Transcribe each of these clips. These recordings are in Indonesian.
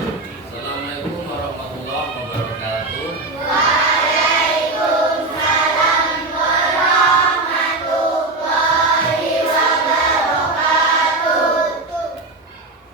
Assalamualaikum warahmatullahi wabarakatuh. Waalaikumsalam warahmatullahi wabarakatuh.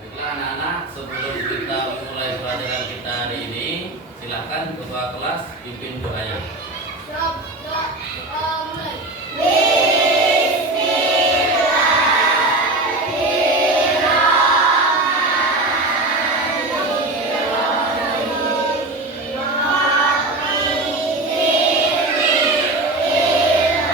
Baiklah anak-anak, sebelum kita mulai pelajaran kita hari ini, silakan ketua kelas pimpin doanya.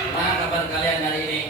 Gimana kabar kalian hari ini?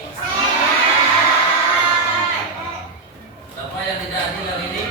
Siapa yang tidak hadir hari ini?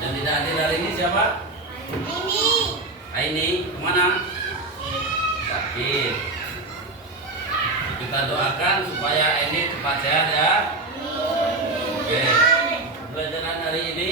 Yang tidak hadir hari ini siapa? Aini, kemana? Sakit. Kita doakan supaya Aini cepat sehat ya. Oke. Pelajaran hari ini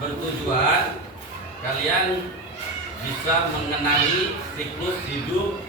bertujuan kalian bisa mengenali siklus hidup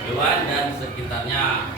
hewan dan sekitarnya.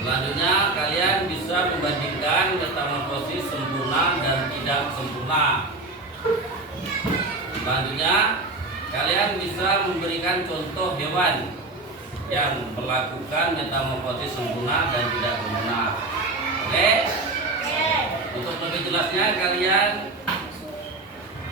Selanjutnya kalian bisa membandingkan metamorfosis sempurna dan tidak sempurna. Selanjutnya kalian bisa memberikan contoh hewan yang melakukan metamorfosis sempurna dan tidak sempurna. Oke? Untuk lebih jelasnya kalian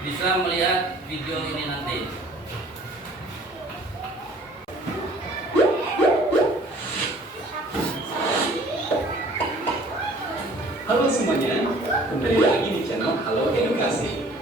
bisa melihat video ini nanti. Halo semuanya, kembali lagi di channel Halo Edukasi.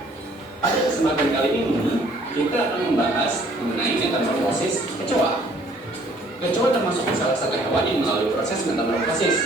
Pada kesempatan kali ini, kita akan membahas mengenai metamorfosis kecoa. Kecoa termasuk salah satu hewan yang melalui proses metamorfosis.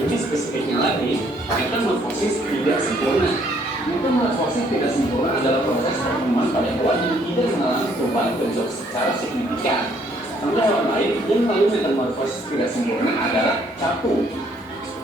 Ini spesifiknya lagi, metamorfosis tidak sempurna. Metamorfosis tidak sempurna adalah proses perkembangan pada hewan yang tidak mengalami perubahan bentuk secara signifikan. Contoh hewan lain yang melalui metamorfosis tidak sempurna adalah capung.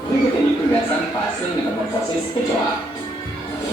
Berikut ini penjelasan fase metamorfosis kecoa.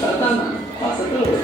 Pertama, fase telur.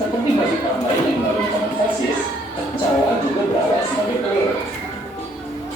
Seperti banyak orang lain yang melalui metamorfosis, kecoa juga berawal sebagai telur.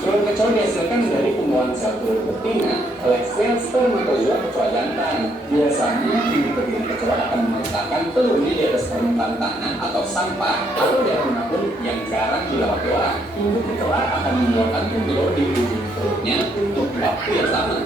Telur kecoa dihasilkan dari pembuahan sel telur betina oleh sel spermatozoa kecoa jantan. Biasanya induk betina kecoa akan meletakkan telurnya di atas permukaan tanah atau sampah atau di atas manapun yang jarang dilewati orang. Induk kecoa akan mengeluarkan telur di ujung perutnya untuk waktu yang lama,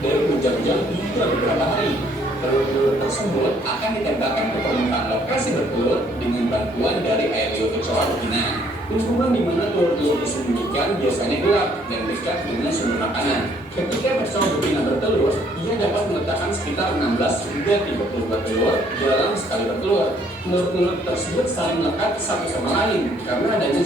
dari berjam-jam hingga beberapa hari. Telur-telur tersebut akan ditembakkan ke permukaan lokasi bertelur dengan bantuan dari air liur kecoa betina. Lingkungan di mana telur-telur disembunyikan biasanya gelap dan dekat dengan sumber makanan. Ketika kecoa betina bertelur, ia dapat meletakkan sekitar 16 hingga 32 telur dalam sekali bertelur. Telur-telur tersebut saling melekat satu sama lain karena adanya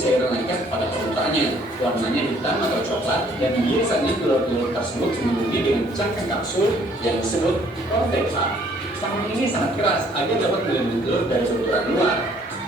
cairan lengket pada permukaannya. Warnanya hitam atau coklat, dan biasanya telur-telur tersebut dimenuhi dengan cangkang kapsul yang disebut proteka. Cangkang ini sangat keras agar dapat melindungi telur dari benturan luar.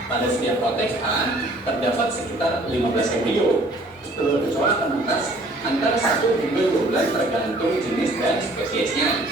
Pada setiap proteka terdapat sekitar 15 embrio. Telur kecoa akan menetas antara 1 hingga 2 bulan tergantung jenis dan spesiesnya.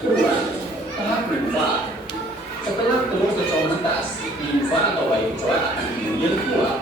Kedua, tahap limfa. Setelah telur kecoa menetas, limfa atau bayi kecoa akan kemudian keluar.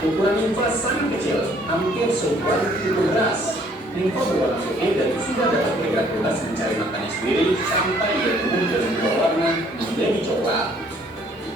Ukuran limfa sangat kecil, hampir seukuran titik beras. Limfa berwarna putih dan sudah dapat bergerak bebas mencari makannya sendiri sampai ia tumbuh dengan dua warna menjadi coklat.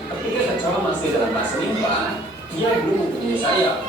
Ketika kecoa masih dalam fase limfa, dia belum mempunyai sayap.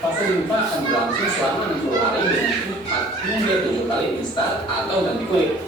Fase limfa akan berlangsung selama 60 hari dengan 4 hingga 7 kali instar atau ganti kulit.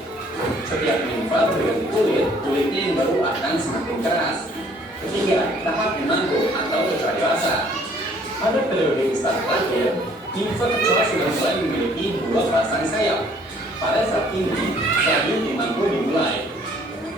Setiap limfa berganti kulit, kulitnya yang baru akan semakin keras. Ketiga, tahap imago atau kecoa dewasa. Pada periode instar terakhir, limfa kecoa sudah mulai memiliki 2 pasang sayap. Pada saat ini, stadium imago dimulai.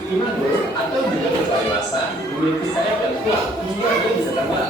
Imago atau juga kecoa dewasa memiliki sayap yang kuat hingga dia bisa terbang.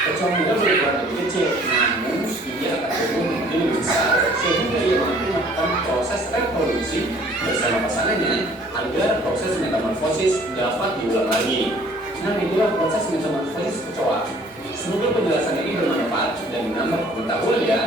Kecoa muda berukuran lebih kecil, namun ia akan tumbuh menjadi lebih besar sehingga ia mampu melakukan proses reproduksi bersama pasangannya agar proses metamorfosis dapat diulang lagi. Nah, itulah proses metamorfosis kecoa. Semoga penjelasan ini bermanfaat dan menambah pengetahuan ya.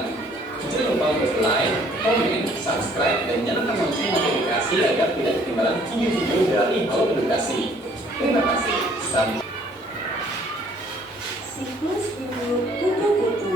Jangan lupa untuk like, komen, subscribe, dan nyalakan lonceng notifikasi agar tidak ketinggalan video-video dari Halo Edukasi. Terima kasih. Sampai Siklus hidup kupu-kupu.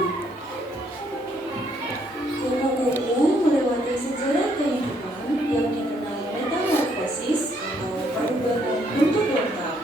Kupu-kupu melewati sejarah kehidupan yang dikenal metamorfosis atau perubahan bentuk lengkap.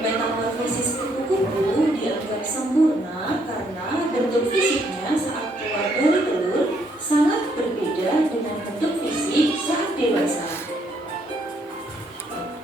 Metamorfosis kupu-kupu dianggap sempurna karena bentuk fisiknya saat keluar dari telur sangat berbeda dengan bentuk fisik saat dewasa.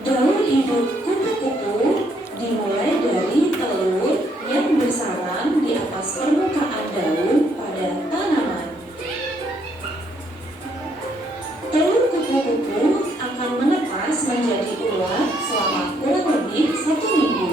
Daur hidup kupu-kupu dimulai dari telur yang bersarang di atas permukaan daun pada tanaman. Telur kupu-kupu akan menetas menjadi ulat selama kurang lebih 1 minggu.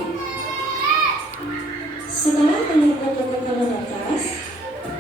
Setelah telur kupu-kupu menetas,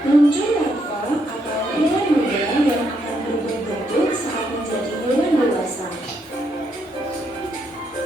muncul larva atau hewan muda yang akan berubah bentuk saat menjadi hewan dewasa.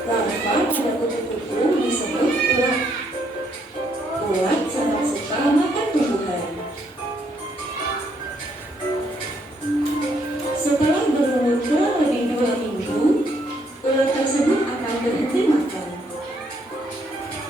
Larva pada kupu-kupu disebut ulat. Ulat sangat suka makan tumbuhan. Setelah berumur kurang lebih 2 minggu, ulat tersebut akan berhenti makan.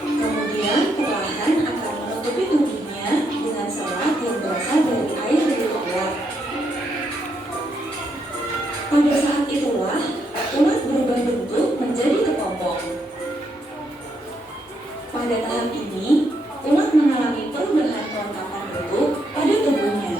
Kemudian perlahan akan menutupi tubuhnya dengan serat yang berasal dari air liur ulat. Pada saat itulah ulat berubah bentuk menjadi kepompong. Pada tahap ini, ulat mengalami perubahan kelengkapan bentuk pada tubuhnya.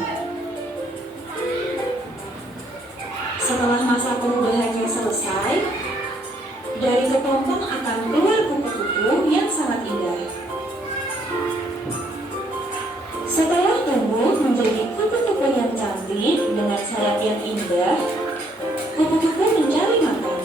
Setelah masa perubahannya selesai, dari kepompong akan keluar kupu-kupu yang sangat indah. Setelah tumbuh menjadi kupu-kupu yang cantik dengan sayap yang indah, kupu-kupu mencari makan.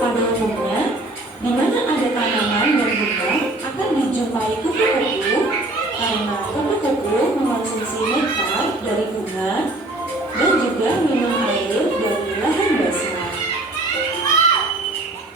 Pada umumnya, di mana ada tanaman dan bunga akan dijumpai kupu-kupu karena kupu-kupu mengonsumsi nektar dari bunga dan juga minum air dari lahan basah.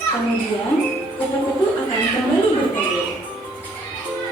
Kemudian, kupu-kupu akan kembali bertelur.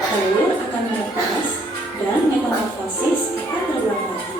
Telur akan menetas dan metamorfosis akan terulang lagi.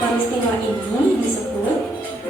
Peristiwa ini disebut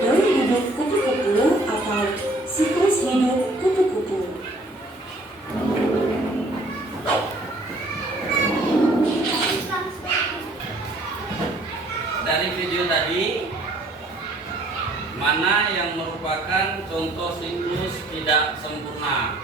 daur hidup kupu-kupu atau siklus hidup kupu-kupu. Dari video tadi, mana yang merupakan contoh siklus tidak sempurna?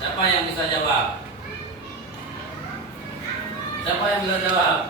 Siapa yang bisa jawab? Siapa yang bisa jawab?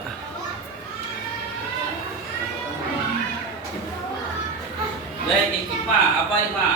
Baik, Ipa, apa Ipa?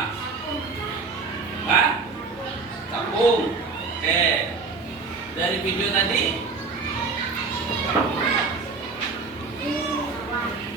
Hah? Kampung. Oke. Dari video tadi,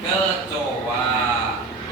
kecoa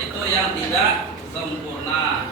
itu yang tidak sempurna.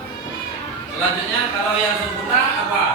Selanjutnya, kalau yang sempurna apa?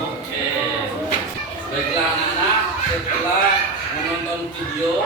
Oke. Baiklah anak-anak, setelah menonton video,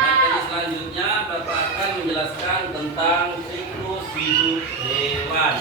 materi selanjutnya Bapak akan menjelaskan tentang siklus hidup hewan.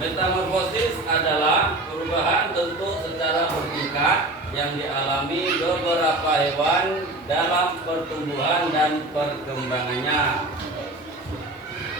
Metamorfosis adalah perubahan bentuk secara bertingkat yang dialami beberapa hewan dalam pertumbuhan dan perkembangannya.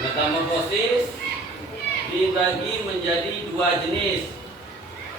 Metamorfosis dibagi menjadi 2 jenis,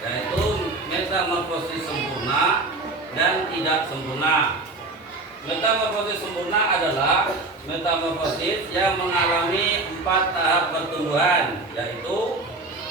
yaitu metamorfosis sempurna dan tidak sempurna. Metamorfosis sempurna adalah metamorfosis yang mengalami 4 tahap pertumbuhan, yaitu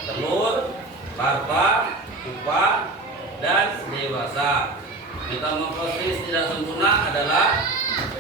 telur, larva, pupa, dan dewasa. Metamorfosis tidak sempurna adalah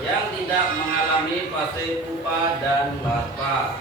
yang tidak mengalami fase pupa dan larva.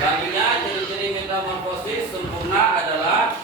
Selanjutnya, ciri-ciri metamorfosis sempurna adalah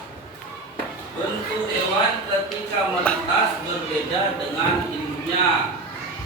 bentuk hewan ketika menetas berbeda dengan induknya,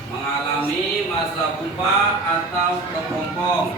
mengalami masa pupa atau kepompong.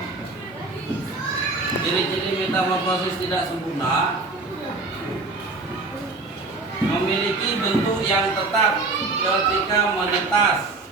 Ciri-ciri metamorfosis tidak sempurna: memiliki bentuk yang tetap ketika menetas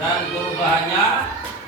dan perubahannya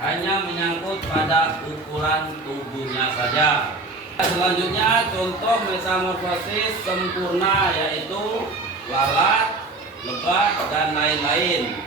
hanya menyangkut pada ukuran tubuhnya saja. Selanjutnya contoh metamorfosis sempurna yaitu lalat, lebah, dan lain-lain.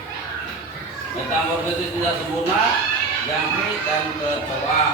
Metamorfosis tidak sempurna, jangkrik dan kecoa.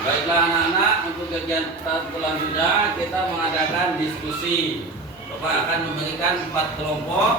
Baiklah anak-anak, untuk kegiatan selanjutnya kita mengadakan diskusi. Bapak akan memberikan 4 kelompok.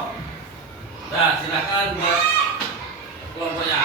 Nah, silakan buat kelompoknya.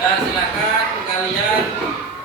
Dan silakan kalian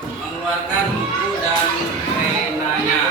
mengeluarkan buku dan penanya.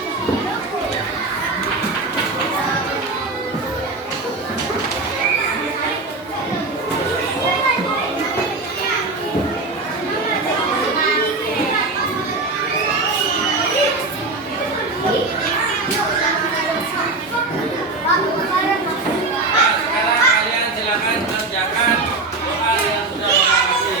Sekarang kalian silakan kerjakan doa yang sudah Bapak kasih.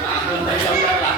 Langsung berjauh-jauhlah.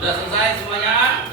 Sudah selesai semuanya?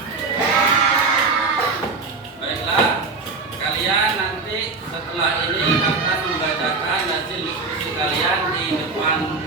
Baiklah, kalian nanti setelah ini akan membacakan hasil diskusi kalian di depan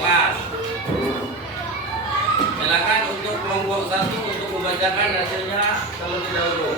kelas. Silakan untuk kelompok 1 untuk membacakan hasilnya terlebih dahulu.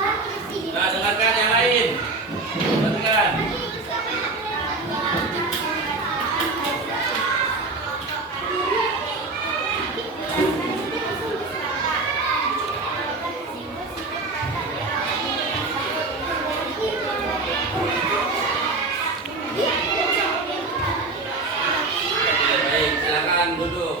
silakan duduk.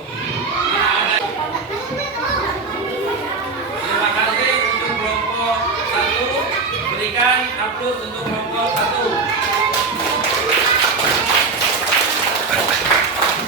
Terima kasih untuk kelompok 1. Berikan aplaus untuk kelompok 1.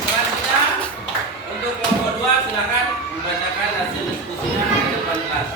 Selanjutnya untuk kelompok 2 silakan membacakan hasil diskusinya di depan kelas.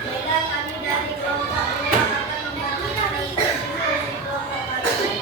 Baiklah, kami dari kelompok 2 akan membagikan diskusi kelompok 1.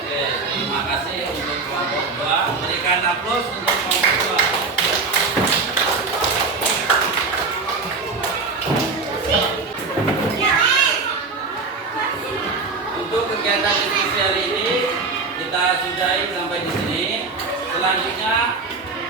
Oke, terima kasih untuk kelompok 2. Berikan aplaus untuk kelompok 2. Untuk kegiatan diskusi hari ini kita sudahi sampai di sini. Selanjutnya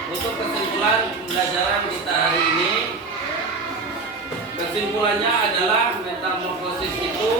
untuk kesimpulan pembelajaran kita hari ini, kesimpulannya adalah metamorfosis itu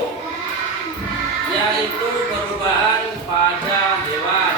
yaitu perubahan pada hewan.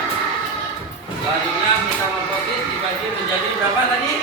Selanjutnya metamorfosis dibagi menjadi berapa tadi?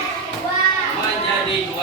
Menjadi 2.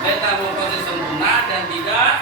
Metamorfosis sempurna dan tidak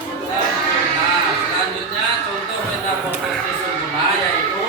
sempurna. Selanjutnya contoh metamorfosis sempurna yaitu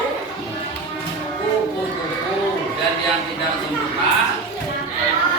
kupu-kupu, dan yang tidak sempurna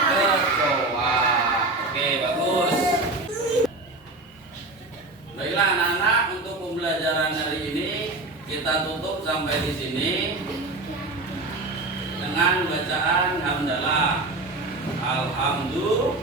kecoa. Oke, bagus. Baiklah anak-anak, untuk pembelajaran hari ini kita tutup sampai di sini dengan bacaan hamdalah. Alhamdulillah.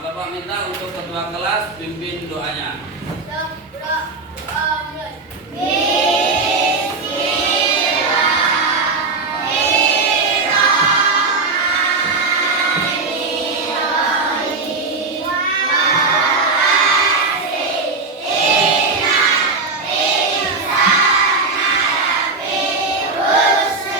Bapak minta untuk ketua kelas pimpin doanya. Bismillahirrahmanirrahim.